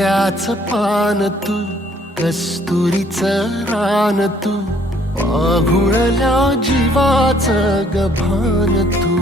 केवड्याच पान तू, कस्तुरीचं रान तू, पाघुळल्या जीवाचं गभान तू.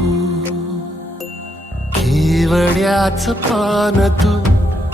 केवड्याच पान तू,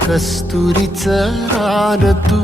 कस्तुरीचं रान तू,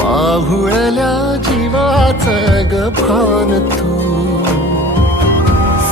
पाघुळल्या जीवाचं गभान तू.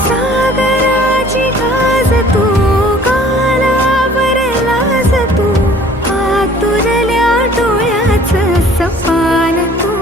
सागराची गाज तू, कालावरलास तू, आतुरल्या डोळ्याचं सपान तू.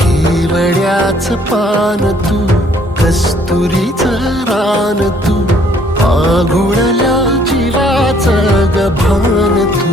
केवड्याच पान तू, कस्तुरीचं रान तू, पाघुळल्या जीवाचं गभान तू.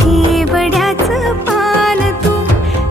केवड्याचं पान तू,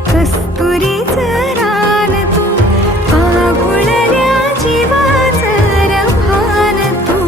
कस्तुरीचं रान तू, पाघुळल्या जीवाचं रभान तू.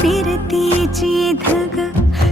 फिरतीची धग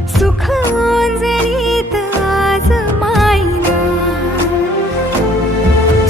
सुख ओंजळीत आज मायना,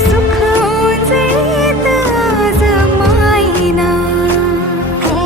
सुख ओंजळीत आज मायना. हो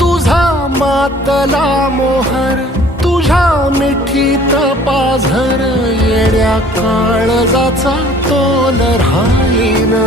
तुझा मातला मोहर, तुझ्या मिठीत पाझर, येड्या काळजाचा तोल राहीना,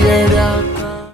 येड्या